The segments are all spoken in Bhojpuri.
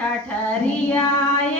ठठरिया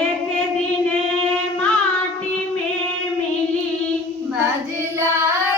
एक दिन माटी में मिली। भजला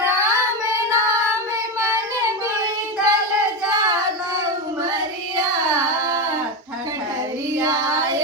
राम नाम मन बीतल जाला उमरिया। ठठरिया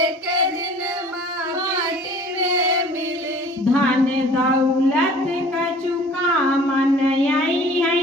एक दिन माटी में मिली। धन दौलत कचुका मन आई है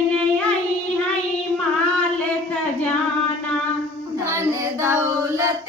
माल खजाना। धन दौलत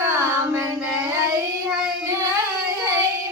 काम आई है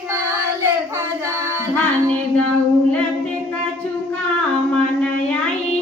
माल खजाना। धन दौलत कचुका मन आई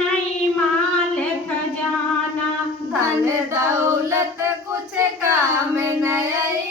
है माल खजाना। धन दौलत कुछ काम आई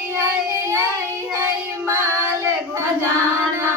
है माल खजाना।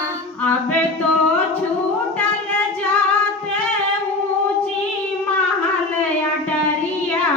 अब तो छूटल जाते ऊंची महल अटरिया।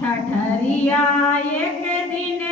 ठठरिया एक दिन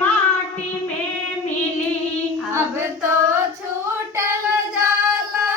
माटी में मिली। अब तो छूटल जाला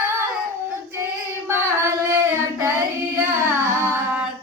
ऊंची महल अटरिया।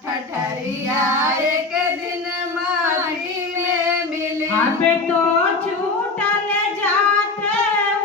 ठठरिया एक दिन माटी में मिली। अब तो छूटल जाते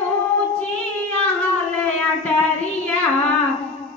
ऊंची महल अटरिया।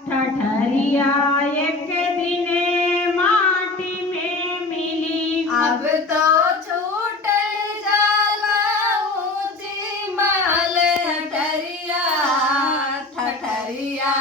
ठठरिया एक दिन माटी में मिली। अब तो छूटल जाला ऊंची महल अटरिया। ठठरिया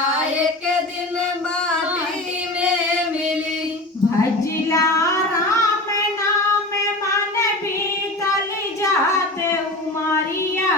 एक दिन माटी में मिली। भजला राम नाम मन बीतल जाते उमरिया।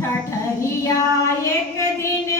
ठठरिया एक दिन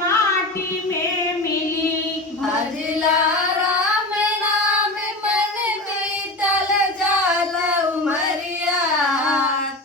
माटी में मिली। भजला राम नाम मन बीतल जाला उमरिया।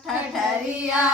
ठठरिया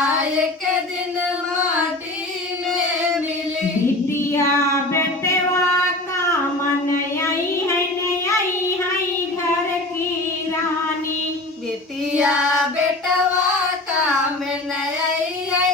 एक दिन माटी में मिली। बिटिया बेटवा का मन आई है घर की रानी। बिटिया बेटवा काम आई है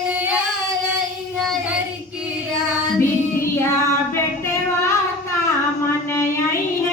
घर की रानी। बिटिया बेटवा का मन आई है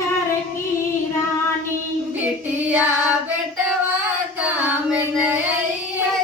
घर की रानी। बिटिया बेटवा काम आई है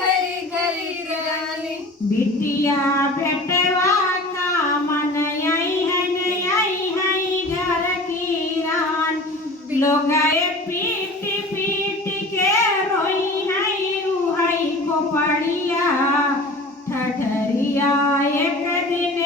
घर की रानी। बिटिया बेटवा का मन आई है घर की रानी। लोग पीट पीट के रोई है को पड़िया। ठठरिया एक दिन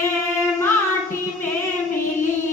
माटी में मिली।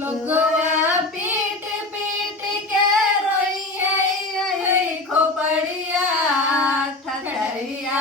लोगवा पीट पीट के रोई है खोपड़िया। ठठरिया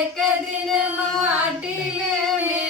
एक दिन माटी में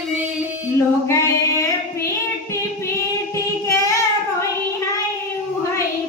मिली। लोग पीट पीट के रोई है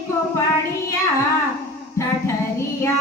को पड़िया। ठठरिया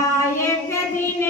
एक दिन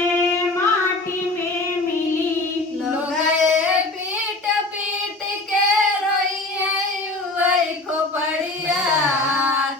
माटी में मिली। लोग पीट पीट के रोई है खोपड़िया।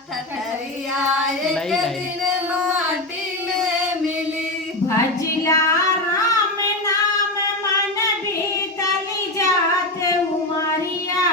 ठठरिया एक दिन माटी में मिली। भजला राम नाम मन बीतल जाते उमरिया।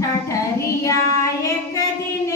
ठठरिया एक दिन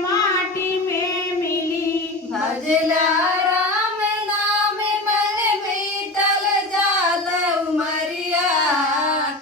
माटी में मिली। भजला राम नाम मन बीतल जाला उमरिया।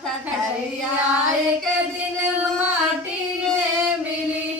ठठरिया एक दिन माटी में मिली।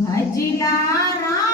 भजला राम